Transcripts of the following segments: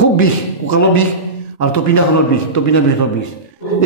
খুব বিষ কঁকালৰ বিষ আৰু তপিনাখনৰ বিষ তপিনা বিষৰ বিষ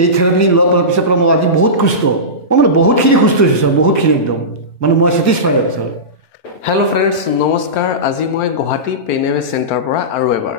এই থেৰাপি লোৱাৰ কৰাৰ পিছৰ পৰা মই আজি বহুত সুস্থ মই মানে বহুতখিনি সুস্থ হৈছোঁ ছাৰ বহুতখিনি একদম মানে মই ছেটিছফাইড আৰু ছাৰ হেল্ল' ফ্ৰেণ্ডছ নমস্কাৰ আজি মই গুৱাহাটী পেইন এৱে চেণ্টাৰৰ পৰা আৰু এবাৰ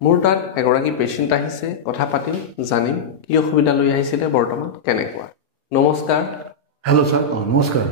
মোৰ তাত এগৰাকী পেচেণ্ট আহিছে কথা পাতিম জানিম কি অসুবিধা লৈ আহিছিলে বৰ্তমান কেনেকুৱা নমস্কাৰ হেল্ল' ছাৰ নমস্কাৰ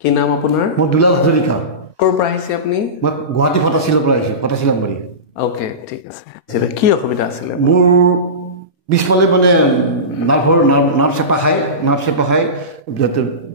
কি নাম আপোনাৰ মই দুলাল হাজৰিকা ক'ৰ পৰা আহিছে আপুনি মই গুৱাহাটী ফটাচিলৰ পৰা আহিছোঁ ফটাচিলামবাৰী অ'কে ঠিক আছে কি অসুবিধা আছিলে মোৰ পিছফালে মানে নাৰ্ভ চেপা খাই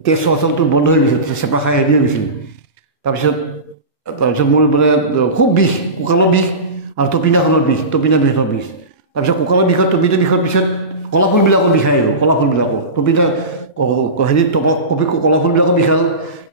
তেজ চলাচলটো বন্ধ হৈ গৈছিল চেপা খাই হেৰি হৈ গৈছিল তাৰপিছত মোৰ মানে খুব বিষ কঁকালৰ বিষ আৰু তপিনাখনৰ বিষ তপিনা বিষৰ বিষ তাৰপিছত কঁকালৰ বিষত তপিনা বিষৰ পিছত কলাফুলবিলাকো বিষাই আহিব কলাফুলবিলাকো তপিনা হেৰি কলাফুলবিলাকো বিষাল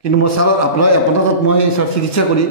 কিন্তু মই ছাৰ আপোনাৰ তাত মই ছাৰ চিকিৎসা কৰি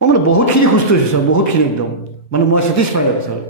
মই মানে বহুতখিনি সুস্থ হৈছোঁ ছাৰ বহুতখিনি একদম মানে মই ছেটিছফাইড আৰু ছাৰ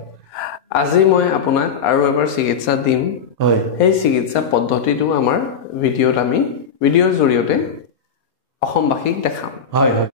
আজি মই আপোনাক আৰু এবাৰ চিকিৎসা দিম হয় সেই চিকিৎসা পদ্ধতিটো আমাৰ ভিডিঅ'ৰ জৰিয়তে অসমবাসীক দেখাম হয় হয়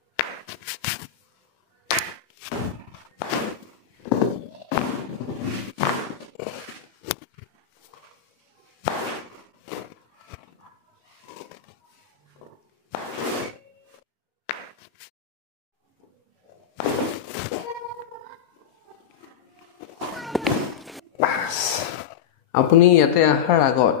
আপুনি ইয়াতে অহাৰ আগত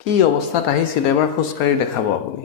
কি অৱস্থাত আহিছিলে এবাৰ খোজকাঢ়ি দেখাব আপুনি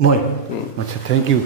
মই আচ্ছা থেংক ইউ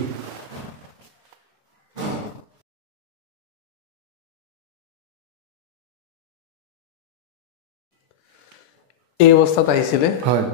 এই অৱস্থাত আহিছিলে হয়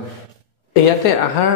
ইয়াতে অহাৰ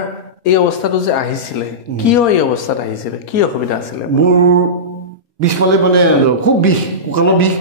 এই অৱস্থাটো যে আহিছিলে কিয় এই অৱস্থাত আহিছিলে কি অসুবিধা আছিলে মোৰ পিছফালে মানে খুব বিষ কঁকালৰ বিষ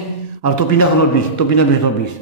আৰু তপিনাখনৰ বিষ তপিনা বিষৰ বিষ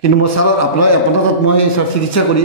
কিন্তু মই ছাৰ আপোনাৰ তাত মই ছাৰ চিকিৎসা কৰি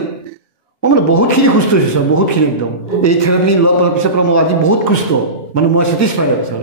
মই মানে বহুতখিনি সুস্থ হৈছোঁ ছাৰ বহুতখিনি একদম এই থেৰাপি লোৱাৰ কৰাৰ পিছৰ পৰা মই আজি বহুত সুস্থ মানে মই ছেটিছফাইড আৰু ছাৰ